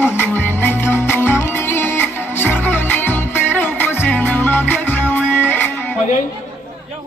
Vậy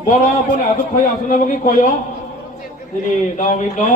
boro pun atuk khoya asuna bagi koyo jadi David no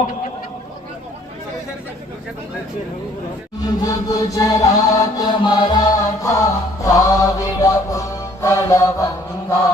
Gujarat Maratha Dravid Utkal Ganga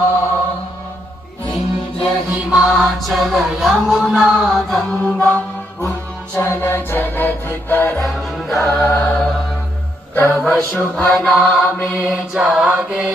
Vindhya Himachal Yamuna Ganga उच्चल जलधि तरंगा तव शुभ नामे जागे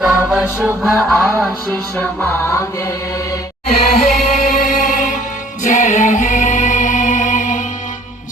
तव शुभ आशीष मांगे जय हे जय हे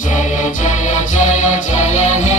जय जय जय जय हे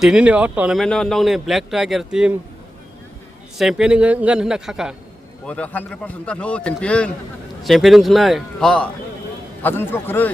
Tini ni tournament nong ni Black Tiger team champion ngan hendak kakak. 我的100%大头champion champion tonight. ha hazan ko kare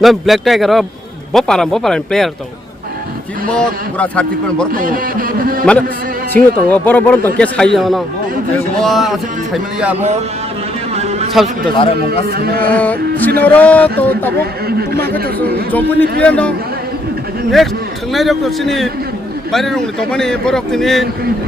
Nam Black Tiger boparan player to. timmo pura chati kon borto Mana singu to boro to ke sai jana. wa chaimaliya bo Sabs to. ara monga Sinoro to tabok tumaka to jompuni pian do next thangnai jok to sini বাইরে রং তো মানে বরক তিনি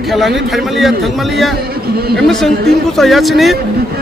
খেলানি থাইমালিয়া থাংমালিয়া এমসং team কো সায়া সিনি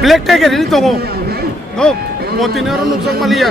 black tiger নি দङ no মতিনার নুকসাং Malia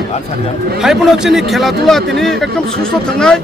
হাইপনো সিনি খেলাধুলা তিনি একদম সুস্থ থাंनाय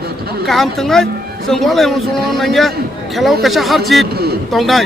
কাম থাंनाय जों गले मसुल नांगिया खेलाव कासा हार जित दंनाय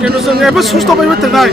किन्तु जों एबो सुस्थ बायबो थांनाय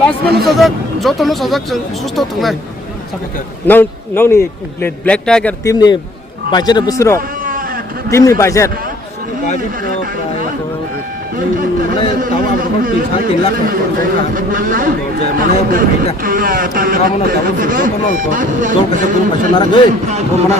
लास्ट मानो साजा जतनो साजा जों सुस्थ थांनाय Nong ni Black Tiger team ni budget besar. Team ni budget. budget ko प्राय तो মানে তাও আমরা 3 লাখ যে মানে এটা কামনা কাম যতন তোর কাছে কোনো পয়সা না রাখে তো মানে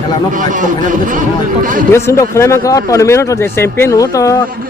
খেলানো পাঁচ কম খানা বলে Dia sendok kena mangka tournament to champion to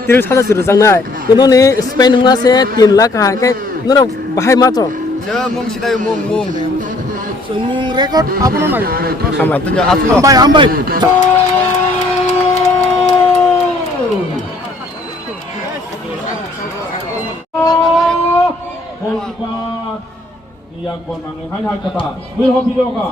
30,000 sudah jangai. Kuno ni Spain nga se 3 lakh ha ke nora bahai ma to. je mong sidai mong semung record apa namanya Sampai. tanya atlo ambai Golkipas yang konang hai kata. Wil hobi juga.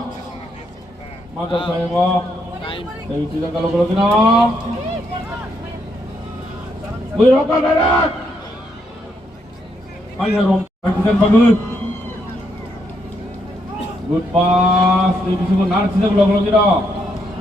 Mata saya mo. Dari tidak kalau kena. Wil hoka darat. Hai harom. Kita bagus. Good pass. Di sini nar tidak kalau kena.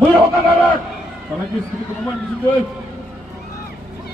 Wil hoka darat. Kalau kita sedikit kemana di sini.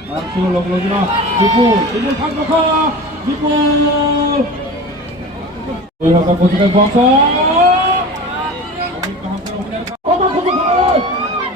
Marcelo Logina, Dipul Kangkaka, Dipul. Lihat aku sudah bangsa.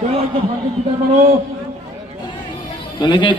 Jalan ke hati kita baru. Dan lagi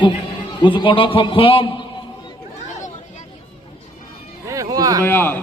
kuzu kodo kom.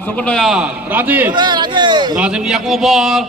Sebenarnya, Rajiv dia bol,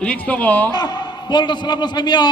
Rick Togo, bol dah salam Samia.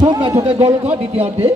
খুব নাটকে গোল কর দ্বিতীয়ার্ধে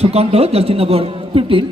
Sukanta jersey number 15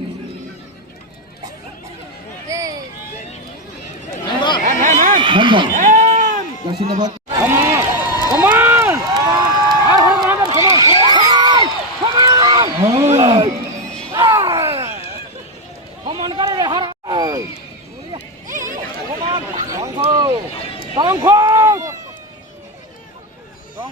handball jersey number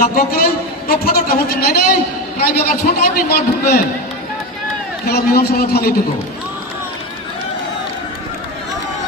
jagokai to photo ta hojeng nai nei trai bega chota ti ma dhukbe khela miyong sama thangai tu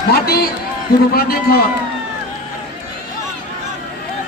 mati kudu mati kha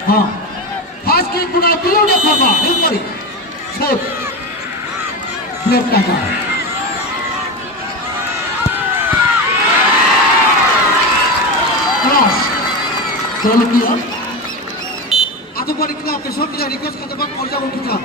ha fast kick puna below the cover hil mari save left taka cross chalo kiya atu bari kita pesor kita request kata bang orja ko kita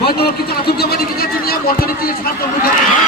bodo kita atu jamani kita dunia mortality সাত নম্বর জায়গা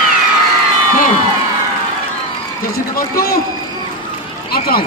হ্যাঁ jersey number 2 আটাই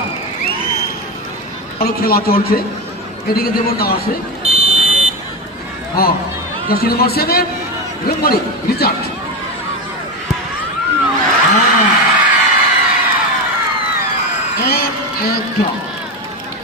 ভালো খেলা চলছে এদিকে দেব না আসে হ্যাঁ জার্সি নাম্বার 7 রংমারি রিচার্ড এক draw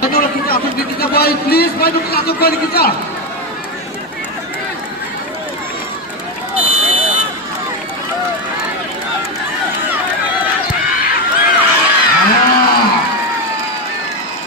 Aduh kita atur kita boy please boy kita atur boy kita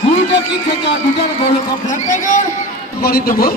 Budak kita juga gol komplit kan gol itu gol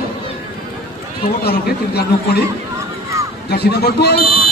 coba taruh ke tim jatuh kali jersey number 12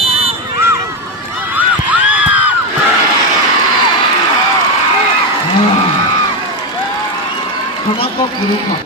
Kenapa berubah?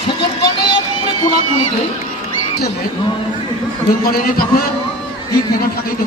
Second corner, kurang deh. Second corner ini apa? Di kanan kaki itu.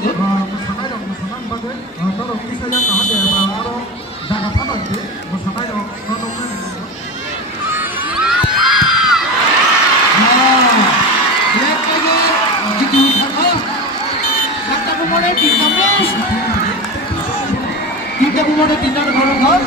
Kita memulai tindak golongan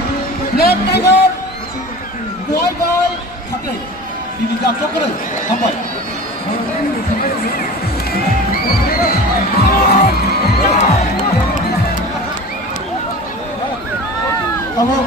Black Tiger boy থাকে ini jatuh করে sampai kamu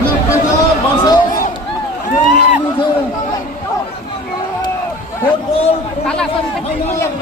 Black Tiger versus football Salah sampai itu yang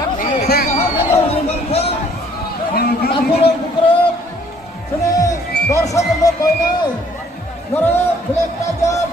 তারপরে পুকুরে শুনে দর্শকের লোক হয় নাই ধরো ব্ল্যাক টাইগার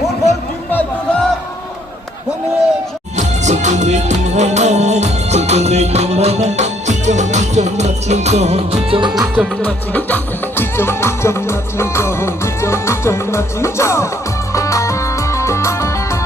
ফুটবল টিম বাই বিভাগ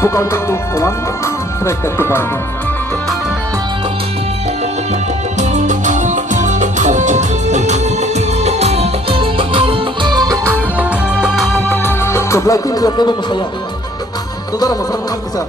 Bukan untuk kawan, mereka kembali. Sebelah itu lihat dulu mas saya. Saudara mas orang besar.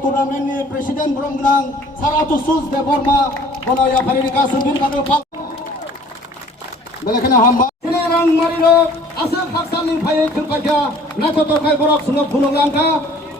turnamen ni Presiden Beronggang 100 sus de Borma bono ya Farika Sembir Kado Pak Belakana hamba sini rang mariro asal khaksani phaye thungkaja nato to kai borok suno phulongangka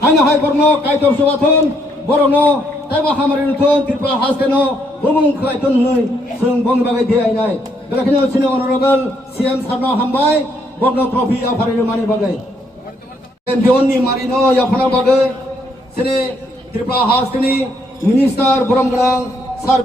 haina hai borno kai tor subathon borono taiba hamarin thon tripura hasteno bumung khai ton noi sung bong bagai dia ainai belakana sini honorable CM sarno hambai borno trophy ya Farika mani bagai champion ni marino ya phana bagai sini Tripura hasteni minister Beronggang sar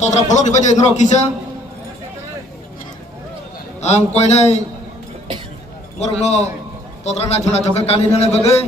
totra follow di bagian nero kisah ang koi nai morongno totra na chuna joka kali nane bagai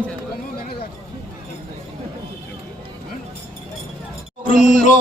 brungro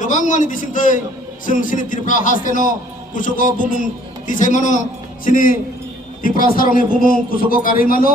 gobang mani bisingtei sing sini Tripura hasteno kusuko bumung tisemano sini Tripura saroni bumung kusuko karimano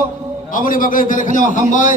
amoni bagai belakanya hambai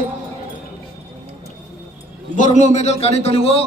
borno medal kali toniwo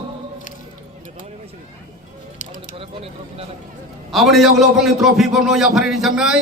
amoni yagulo poni trophy borno ya Farika jamai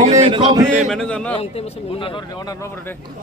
poni trophy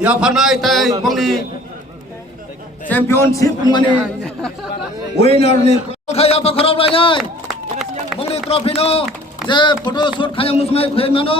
ya Farnai tai poni championship mani winner ni khaya pa kharab lai nai mongni trophy no je photo shoot khaya musmai phai mano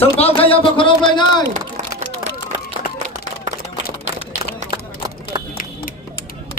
sangpal khaya pa kharab lai nai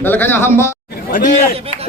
belakanya hamba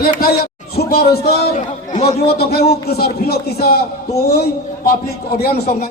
lekaya superstar logio to khai uk sar philo kisa toy public audience song nai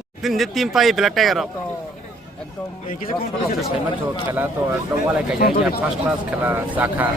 team পাই Black Tiger খেলা তো একদম বলে Kayah first class খেলা জাখা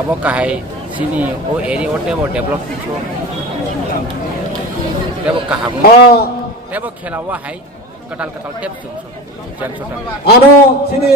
আবো কাহাই সিনি ও এরি ওটে ও develop কিছু দেব কাহাম দেব খেলা ওয়া high katal tep sum jam sotan ano sini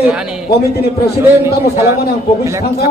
komite ni presiden tamu salaman yang fokus thangka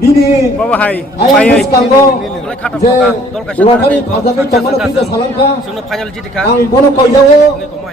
nini বাবা high ayah muskanggo je lotari phajabi tomar pisa salamka sunu final jitika ang bono koyao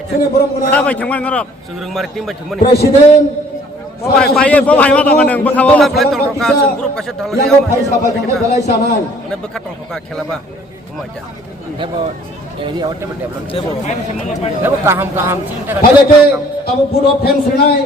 sini borong তা muna ভাই থামাই নরব sungrung maritim ba thumani presiden বাবা ভাই বাবা ভাই মা তখন বখাও play tong roka sun group pasat dal yang phai sabal jangka belai sanai ne bekat tong roka khela ba kumai ja debo eri ote ba develop debo kaham cinta Hai leke tamu puro fans renai